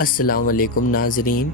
السلام علیکم ناظرین،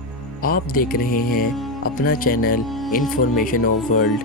آپ دیکھ رہے ہیں اپنا channel information of world.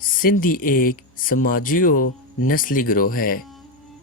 Sindhi ایک سماجی و نسلی گروہ ہے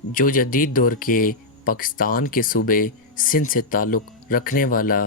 جو جدید دور کے پاکستان کے صوبے سندھ سے تعلق رکھنے والا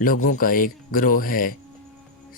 لوگوں کا ایک گروہ ہے۔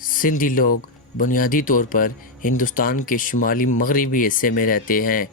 سندھی لوگ بنیادی طور پر ہندوستان کے شمالی مغربی حصے میں رہتے ہیں۔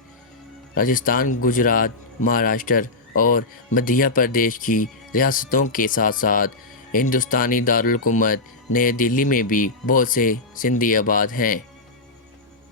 راجستھان، گجرات، مہاراشٹر اور مدھیہ پردیش کی ریاستوں کے ساتھ ساتھ ہندوستانی دارالحکومت نئی دلی میں بھی بہت سے سندھی آباد ہیں۔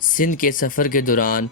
سندھ کے سفر کے دوران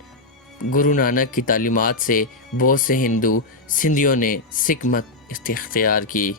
گرو نانک کی تعلیمات سے بہت سے ہندو سندھیوں نے سکھ مت اختیار کی۔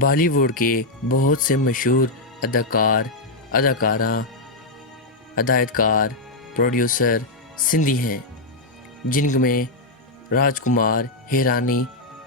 بالی ووڈ کے بہت سے مشہور اداکار، اداکارہ، ہدایتکار، پروڈیوسر سندھی ہیں، جن میں راج کمار ہیرانی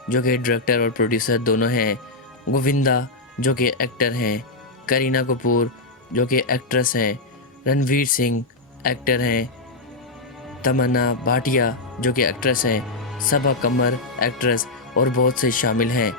جو کہ ڈائریکٹر اور پروڈیوسر دونوں ہیں، گووندا جو کہ ایکٹر ہیں، کرینہ کپور جو کہ ایکٹریس ہیں، رنویر سنگھ ایکٹر ہیں، تمنا بھاٹیا جو کہ ایکٹریس ہیں، صبا قمر ایکٹریس اور بہت سے شامل ہیں۔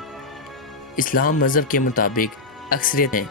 اسلام مذہب کے مطابق اکثریت ہیں۔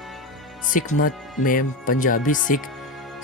سکھ مت میں پنجابی سکھ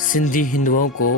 سندھی ہندوؤں کو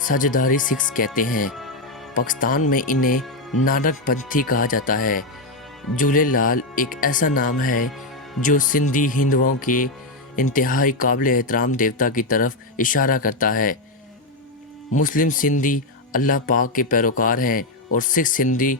ساجداری سکھ کہتے ہیں۔ پاکستان میں انہیں نانک پنتھی کہا جاتا ہے۔ جھولے لال ایک ایسا نام ہے جو سندھی ہندوؤں کے انتہائی قابل احترام دیوتا کی طرف اشارہ کرتا ہے۔ مسلم سندھی اللہ پاک کے پیروکار ہیں اور سکھ سندھی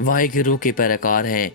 واحد گروہ کے پیروکار ہیں۔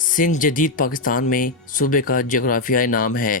سندھ جدید پاکستان میں صوبے کا جغرافیائی نام ہے۔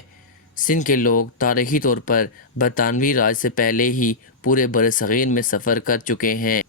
سندھ کے لوگ تاریخی طور پر برطانوی راج سے پہلے ہی پورے برصغیر میں سفر کر چکے ہیں،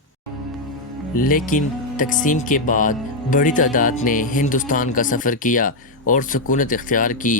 لیکن تقسیم کے بعد بڑی تعداد نے ہندوستان کا سفر کیا اور سکونت اختیار کی۔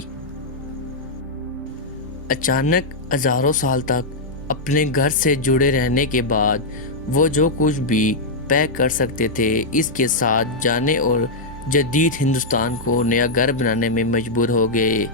اچانک ہزاروں سال تک اپنے گھر سے جڑے رہنے کے بعد وہ جو کچھ بھی پیک کر سکتے تھے اس کے ساتھ جانے اور جدید ہندوستان کو نیا گھر بنانے میں مجبور ہو گئے۔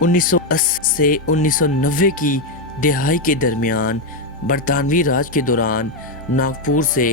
1980 سے 1990 کی دہائی کے درمیان برطانوی راج کے دوران ناگپور سے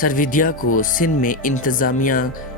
سرودیا کو سندھ میں انتظامیہ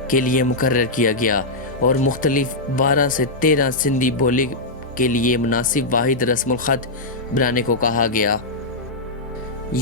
کے لیے مقرر کیا گیا اور مختلف 12 سے 13 سندھی بولی کے لیے مناسب واحد رسم الخط بنانے کو کہا گیا۔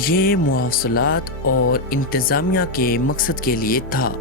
یہ مواصلات اور انتظامیہ کے مقصد کے لیے تھا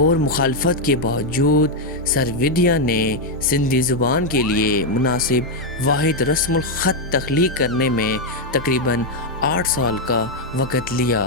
اور مخالفت کے باوجود سرودیا نے سندھی زبان کے لیے مناسب واحد رسم الخط تخلیق کرنے میں تقریباً 8 سال کا وقت لیا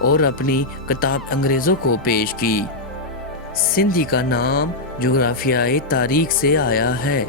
اور اپنی کتاب انگریزوں کو پیش کی۔ سندھی کا نام جغرافیائی تاریخ سے آیا ہے۔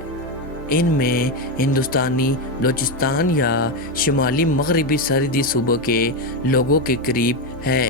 ان میں ہندوستانی بلوچستان یا شمالی مغربی سرحدی صوبوں کے لوگوں کے قریب ہے،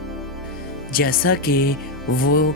جیسا کہ وہ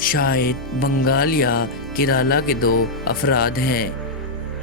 شاید بنگال یا کیرالہ کے 2 افراد ہیں۔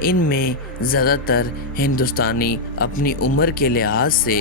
ان میں زیادہ تر ہندوستانی اپنی عمر کے لحاظ سے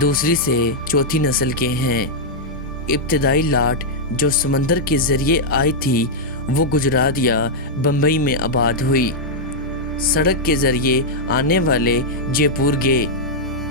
دوسری سے چوتھی نسل کے ہیں۔ ابتدائی لاٹ جو سمندر کے ذریعے آئی تھی وہ گجرات یا بمبئی میں آباد ہوئی۔ سڑک کے ذریعے آنے والے جے پور گئے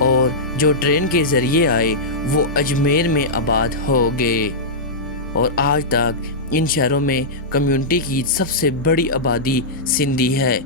اور جو ٹرین کے ذریعے آئے وہ اجمیر میں آباد ہو گئے، اور آج تک ان شہروں میں کمیونٹی کی سب سے بڑی آبادی سندھی ہے۔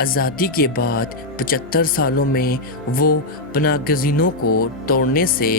آزادی کے بعد 75 سالوں میں وہ پناہ گزینوں کو توڑنے سے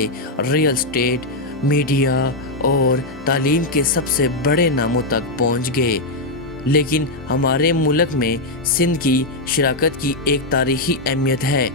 ریل اسٹیٹ، میڈیا اور تعلیم کے سب سے بڑے ناموں تک پہنچ گئے۔ لیکن ہمارے ملک میں سندھ کی شراکت کی ایک تاریخی اہمیت ہے۔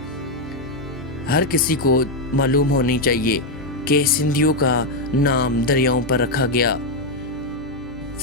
ہر کسی کو معلوم ہونی چاہیے کہ سندھیوں کا نام دریاؤں پر رکھا گیا۔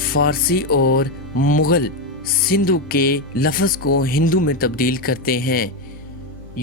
فارسی اور مغل سندھو کے لفظ کو ہندو میں تبدیل کرتے ہیں۔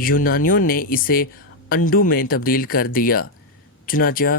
یونانیوں نے اسے انڈو میں تبدیل کر دیا، چنانچہ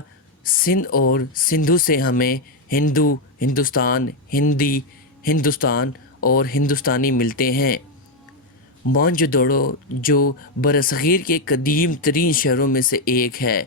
سندھ اور سندھو سے ہمیں ہندو، ہندوستان، ہندی، ہندوستان اور ہندوستانی ملتے ہیں۔ موہنجو دڑو جو برصغیر کے قدیم ترین شہروں میں سے ایک ہے،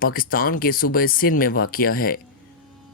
پاکستان کے صوبہ سندھ میں واقع ہے۔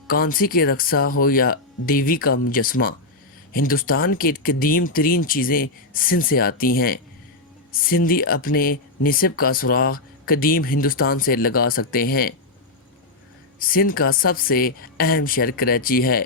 کانسی کے رقصہ ہو یا دیوی کا مجسمہ، ہندوستان کے قدیم ترین چیزیں سندھ سے آتی ہیں۔ سندھی اپنے نسب کا سراغ قدیم ہندوستان سے لگا سکتے ہیں۔ سندھ کا سب سے اہم شہر کراچی ہے۔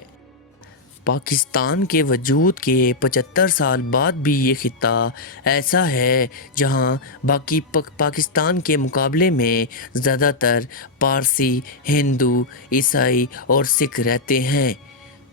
پاکستان کے وجود کے 75 سال بعد بھی یہ خطہ ایسا ہے جہاں باقی پاکستان کے مقابلے میں زیادہ تر پارسی، ہندو، عیسائی اور سکھ رہتے ہیں۔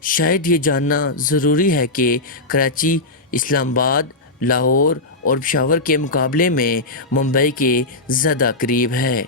شاید یہ جاننا ضروری ہے کہ کراچی اسلام آباد، لاہور اور پشاور کے مقابلے میں ممبئی کے زیادہ قریب ہے۔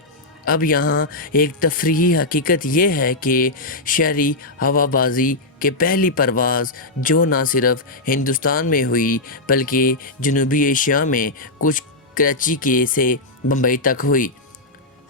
اب یہاں ایک تفریحی حقیقت یہ ہے کہ شہری ہوا بازی کی پہلی پرواز جو نہ صرف ہندوستان میں ہوئی بلکہ جنوبی ایشیا میں کچھ کراچی کے سے بمبئی تک ہوئی۔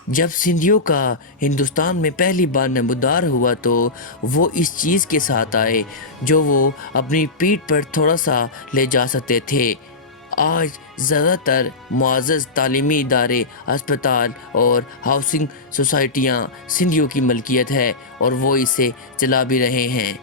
جب سندھیوں کا ہندوستان میں پہلی بار نمودار ہوا تو وہ اس چیز کے ساتھ آئے جو وہ اپنی پیٹھ پر تھوڑا سا لے جا سکتے تھے۔ آج زیادہ تر معزز تعلیمی ادارے، اسپتال اور ہاؤسنگ سوسائٹیاں سندھیوں کی ملکیت ہے اور وہ اسے چلا بھی رہے ہیں۔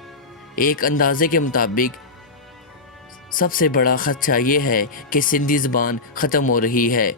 ایک اندازے کے مطابق سب سے بڑا خدشہ یہ ہے کہ سندھی زبان ختم ہو رہی ہے۔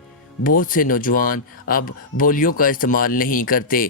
بہت سے نوجوان اب بولیوں کا استعمال نہیں کرتے۔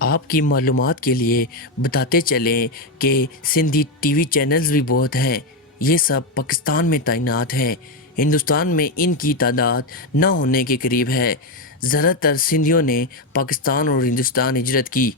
آپ کی معلومات کے لیے بتاتے چلیں کہ سندھی ٹی وی چینلز بھی بہت ہیں۔ یہ سب پاکستان میں تعینات ہیں۔ ہندوستان میں ان کی تعداد نہ ہونے کے قریب ہے۔ زیادہ تر سندھیوں نے پاکستان اور ہندوستان ہجرت کی۔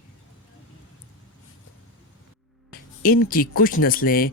ان کی کچھ نسلیں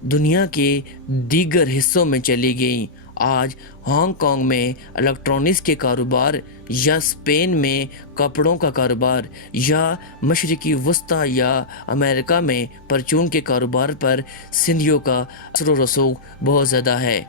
دنیا کے دیگر حصوں میں چلی گئیں۔ آج ہانگ کانگ میں الیکٹرانکس کے کاروبار، یا اسپین میں کپڑوں کا کاروبار، یا مشرقی وسطی یا امریکہ میں پرچون کے کاروبار پر سندھیوں کا اثر و رسوخ بہت زیادہ ہے۔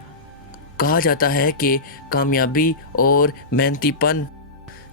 کہا جاتا ہے کہ کامیابی اور محنتی پن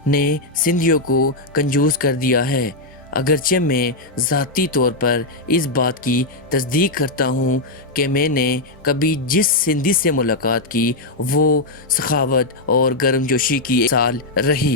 نے سندھیوں کو کنجوس کر دیا ہے۔ اگرچہ میں ذاتی طور پر اس بات کی تصدیق کرتا ہوں کہ میں نے کبھی جس سندھی سے ملاقات کی وہ سخاوت اور گرمجوشی کی مثال رہی۔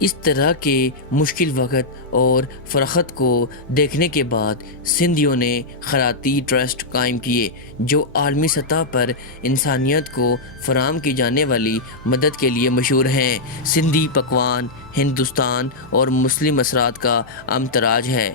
اس طرح کے مشکل وقت اور فراخت کو دیکھنے کے بعد سندھیوں نے خیراتی ٹرسٹ قائم کیے جو عالمی سطح پر انسانیت کو فراہم کی جانے والی مدد کے لیے مشہور ہیں۔ سندھی پکوان ہندوستان اور مسلم اثرات کا امتزاج ہے۔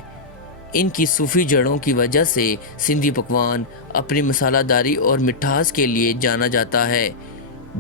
ان کی صوفی جڑوں کی وجہ سے سندھی پکوان اپنی مسالہ داری اور مٹھاس کے لیے جانا جاتا ہے۔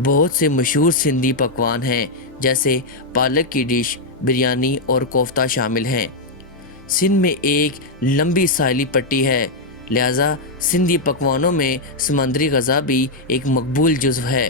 بہت سے مشہور سندھی پکوان ہیں جیسے پالک کی ڈش، بریانی اور کوفتہ شامل ہیں۔ سندھ میں ایک لمبی ساحلی پٹی ہے، لہذا سندھی پکوانوں میں سمندری غذا بھی ایک مقبول جزو ہے۔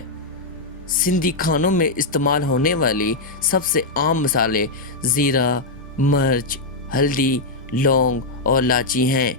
سندھی کھانوں میں استعمال ہونے والی سب سے عام مسالے زیرہ، مرچ، ہلدی، لونگ اور الائچی ہیں۔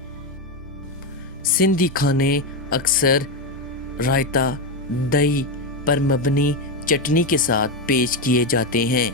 سندھی کھانے اکثر رائتا، دہی پر مبنی چٹنی کے ساتھ پیش کیے جاتے ہیں۔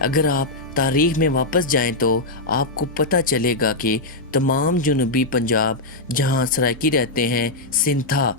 اگر آپ تاریخ میں واپس جائیں تو آپ کو پتہ چلے گا کہ تمام جنوبی پنجاب جہاں سرائکی رہتے ہیں سندھ تھا،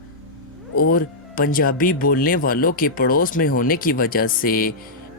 اور پنجابی بولنے والوں کے پڑوس میں ہونے کی وجہ سے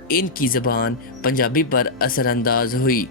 ان کی زبان پنجابی پر اثر انداز ہوئی۔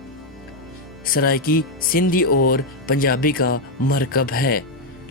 سرائکی سندھی اور پنجابی کا مرکب ہے،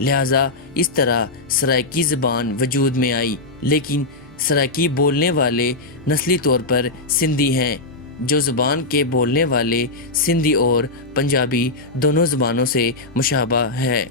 لہذا اس طرح سرائکی زبان وجود میں آئی، لیکن سرائکی بولنے والے نسلی طور پر سندھی ہیں۔ جو زبان کے بولنے والے سندھی اور پنجابی دونوں زبانوں سے مشابہ ہے۔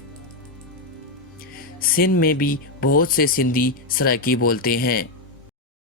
سندھ میں بھی بہت سے سندھی سرائکی بولتے ہیں۔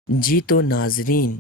جی تو ناظرین،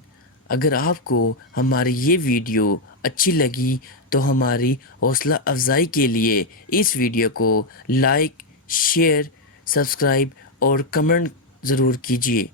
اگر آپ کو ہماری یہ ویڈیو اچھی لگی تو ہماری حوصلہ افزائی کے لیے اس ویڈیو کو لائک، شیئر، سبسکرائب اور کمنٹ ضرور کیجیے۔